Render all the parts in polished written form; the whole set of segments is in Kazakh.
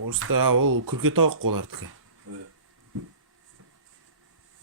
орыста ол күрке тауық олардікі.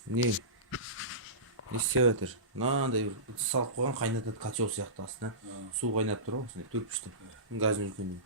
Не істеп жатыр? Мынандай ыдыс салып қойған, қайнатады, котел сияқты астына. Су қайнап тұр ғой, осындай төрпішті. Газын үлкен.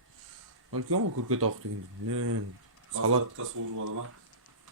Үлкен ғой күрке тауық деген. Салатқа суырып ала ма?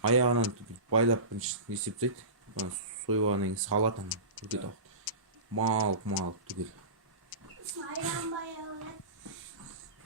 Аяғынан байлап не істеп тастайды. Сойып алғаннан кейін салат ана күрке тауық. Мал түгел.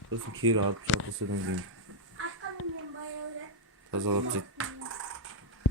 Сосын кері алып шығып содан кейін тазалап тастайды.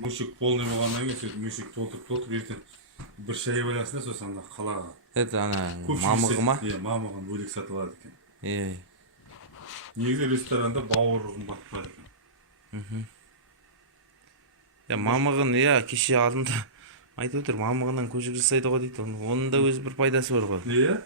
Мешек полный болғаннан кейін сөйтіп мешек толтырып ертең бір шай байласында сосын ана қалаға. Это ана мамығы ма? Иә, мамығын бөлек сатылады екен. Иә. Негізі ресторанда бауыры қымбат бар екен. Я мамығын, кеше алдында айтып отыр, мамығынан көшік жасайды ғой дейді. Оның да өзі бір пайдасы бар ғой. Иә,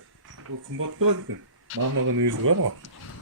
ол қымбат болады екен. Мамығын өзі бар ғой.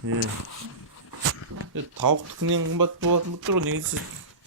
Иә. Тауықтыкінен қымбат болатын тұр ғой, негізі.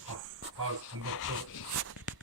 Қымбат болады.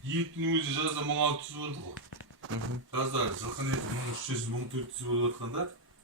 Еттің өзі жазда 1600 болды ғой. Жазда жылқының еті 1300-1400 болып жатқанда,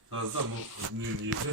жазда мұның еті,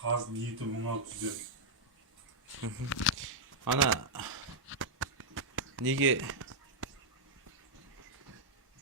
қаздың еті 1600-ден. Ана неге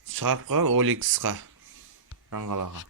шығарып қойған OLX-қа жаңғалаға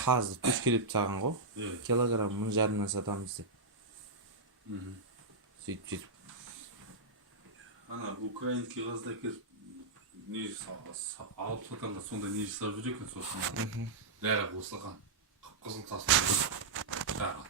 қазды төшкелеп тастаған ғой, килограмм 1,5-мыңнан сатамыз деп. Сөйтіп ана украинский қазда келіп не алып сатанға сонда не жасап жүр екен, сосын бәрі қосылған қып-қызыл тастан жағы.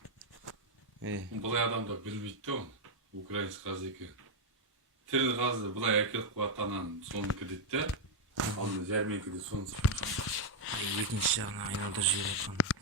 Бұлай адамдар білмейді де оны, украинский қазы екен. Тірі қазы бұлай әкеліп қойған анан соныкі дейді де, алдында жәрменкеде соны екінші жағына айналдырып жібереді.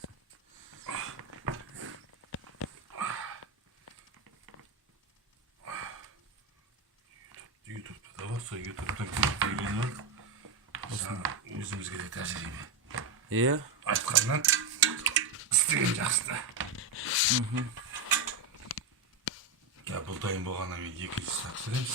Ютубта да бар, сол ютубтан көріп үйреніп алып, өзімізге де тәжірибе. Иә? Айтқаннан істеген жақсы да. Бұл дайын болғаннан кейін екінші сақ пісіреміз.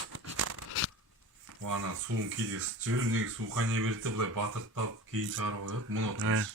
Оған суын кейде ысытып жіберіп, неге су қайнай береді, бұлай батырып кейін шығарып алады. Мұны отырмыз.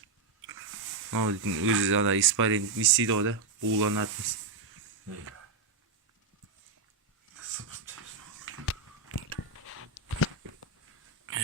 Өзі испарин не істейді ғой да, уланады.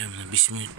Мына 5 минут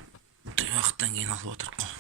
уақыттан кейін алып отырып қой.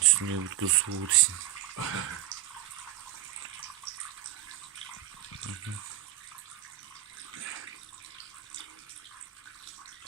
Үстіне бүткіл су дейсің.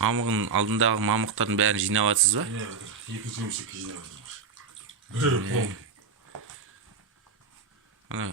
Мамығын алдындағы мамықтардың бәрін жинап атсыз ба? Иә, екінші мешекке жинап атырмыз. Бірі пол. Ана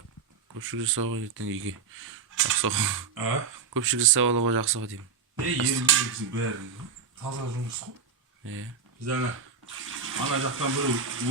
көпшік жасау ғой ертең үйге жақсы ғой. Көпшік жасау алуға жақсы ғой деймін. Ерін бәрін таза жұмыс қой. Біз ана жақтан бір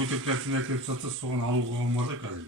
өтек нәрсені әкеліп сатса, соған алуға болмады қазір.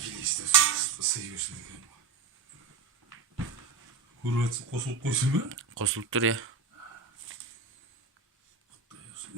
Келесті сый өсін екен. Көріп атса қосылып қойсын ба? Қосылып тұр,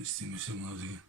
Істемесе мұна деген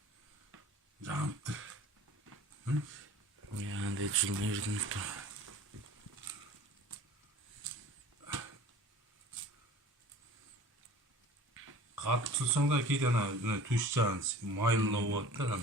жаныпты. Андай жылмай жүрдім тұр. Қатып тұлсаң да кейде төс жағын майлылау болады да.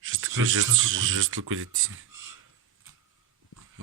Жыртылып кетеді дейсің.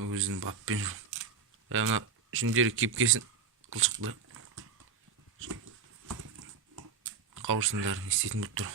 Өзінің баппен жүр. Мына жүндері кепкесін қылшықлы қауырсындарын істейтін болып тұр.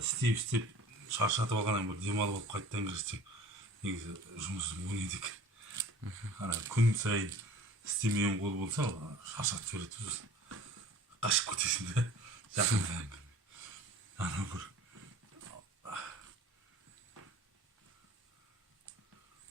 Істеп шаршатып алғаннан бір демалып алып қайттан кірістек негізі жұмысым өнеді екен. Күн сайын істемеген қол болса, шаршатып жібереді. Қашып кетесің де, жақындан көрмей. Бір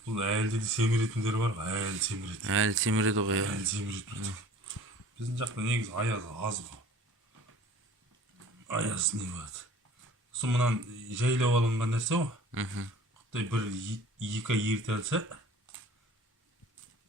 бұл әлде де семіретіндер бар ғой, әлі семіреді. Әлі семіреді ғой, Әлі семіреді. Біздің жақта негізі аязы аз ғой. Аяз не болады. Сосын мұнан жайлап алынған нәрсе ғой. Құттай бір екі ай ерте алса,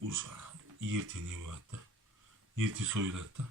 ерте не болады да. Ерте сойылады да.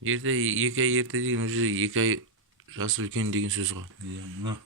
Ерте, 2 ай ерте деген уже 2 ай жасы үлкен деген сөз ғой. Мына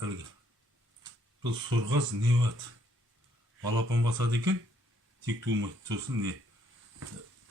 әлгі бұл сұрғаз не болады? Балапан басады екен, тек тумайды. Сосын не?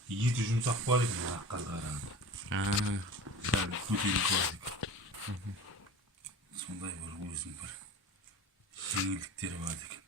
Еті жұмсақ бар екен, аққазға қарағанда. Сәл көтеріңкі болады екен. Сондай бір өзінің бір жеңілдіктері бар екен.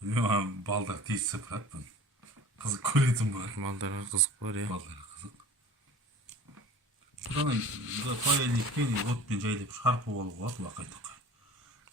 Білмеймін, балдар тез сыпырады бұны. Қызық көретін бар. Балдарға қызық бар, иә. Балдарға қызық. Бұдан паяльникпен отпен жайлап шарпып алуға болады, уақай-тоқай.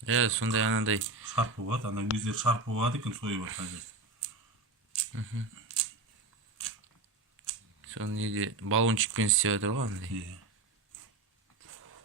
Иә, сондай анандай Шарпып алады, ана өздері шарпып алады екен, сойып жатқан жерде. соны неде баллончикпен істеп жатыр ғой андай. Иә.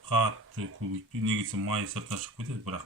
Қатты көбейтпей, негізі майы сыртына шығып кетеді, бірақ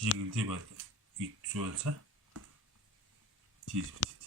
жеңілдеп үйтіп түсіп алса тез бітеді.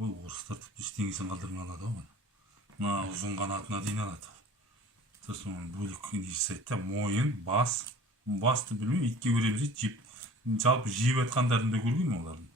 Ой, орыстар тіпті ештеңесін қалдырмай алады ғой. Мына ұзын қанатына дейін алады. Сосын оны бөлек не жасайды да, мойын, басты білмеймін, итке береміз дейді, жеп. Жалпы жеп жатқандарын да көргенмін олардың.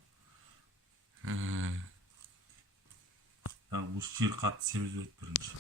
Осы жер қатты семіз болады бірінші.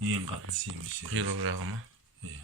Ең қатты семіз жер. Құйрық жағы ма? Иә.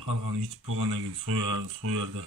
Қалған үйтіп болғаннан кейін соярда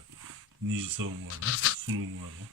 не жасауым бар ма? Сүруім бар ма?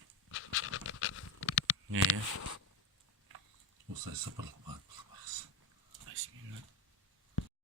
Иә. Осылай сыпырылып қалады.